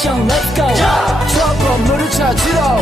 action, let's go. 추억 건물을 찾으러.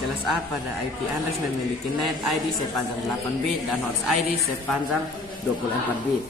Kelas A pada IP address memiliki net ID sepanjang 8 bit dan host ID sepanjang 24 bit.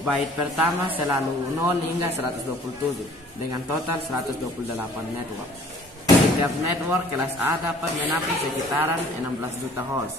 Byte pertama selalu 0 hingga 127 dengan total 128 network. Setiap network kelas A dapat menampung sekitaran 16 juta host.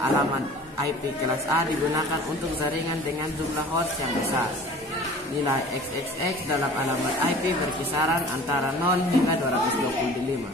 Alamat IP kelas A digunakan untuk jaringan dengan jumlah host yang besar. Nilai XXX dalam alamat IP berkisaran antara 0 hingga 225.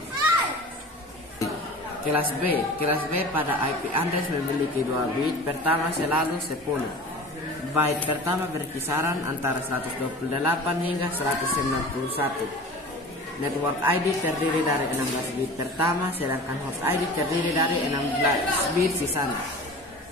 Kelas B pada IP address memiliki 2 bit pertama selalu 10. Byte pertama berkisaran antara 128 hingga 191. Network ID terdiri dari 16 bit pertama, sedangkan host ID terdiri dari 16 bit sisanya.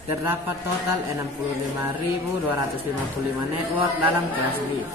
Terdapat total 65.255 network dalam kelas B.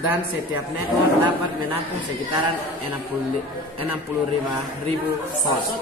Dan setiap network dapat menampung sekitaran 65.000 host.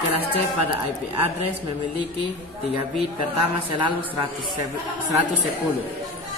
Kelas C pada IP address memiliki 3 bit pertama selalu 110.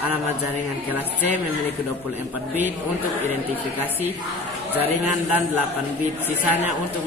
Alamat jaringan kelas C memiliki 24 bit untuk identifikasi jaringan dan 8 bit sisanya untuk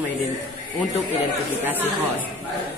identifikasi host.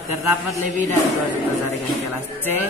Terdapat lebih dari 2 juta jaringan kelas C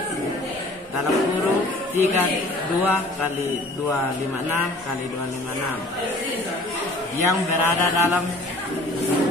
dalam kurung 32 kali 256 kali 256 yang berada dalam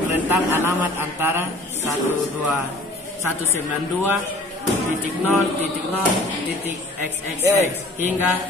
rentang alamat antara 192.0.0.xxx hingga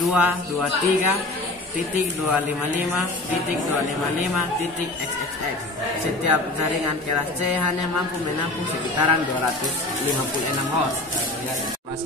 223.255.255.xxx. Setiap jaringan kelas C hanya mampu menampung sekitaran 256 host.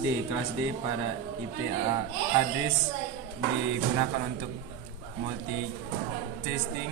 Kelas D pada IP address digunakan untuk multi-testing.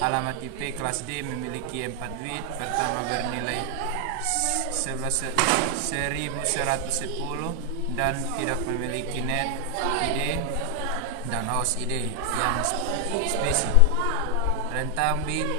Alamat IP kelas D memiliki 4 bit pertama bernilai 1110 dan tidak memiliki net ID dan host ID yang spesifik. Rentang bit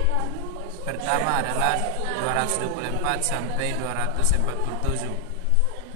pertama adalah 224 sampai 247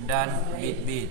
dan bit-bit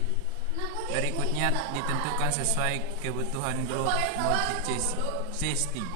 berikutnya ditentukan sesuai kebutuhan grup multi-testing.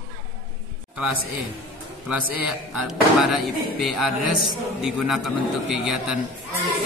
Kelas E pada IP address digunakan untuk kegiatan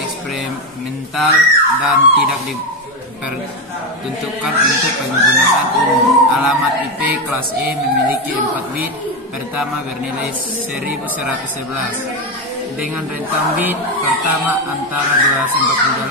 eksperimental dan tidak diperuntukkan untuk penggunaan umum. Alamat IP kelas E memiliki 4 bit pertama bernilai 1111 dengan rentang bit pertama antara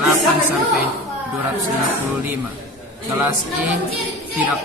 298 sampai 255. Kelas E tidak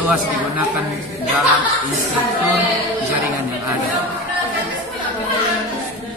luas digunakan dalam instruktur jaringan yang ada.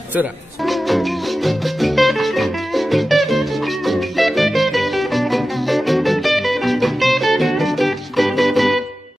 Sudah.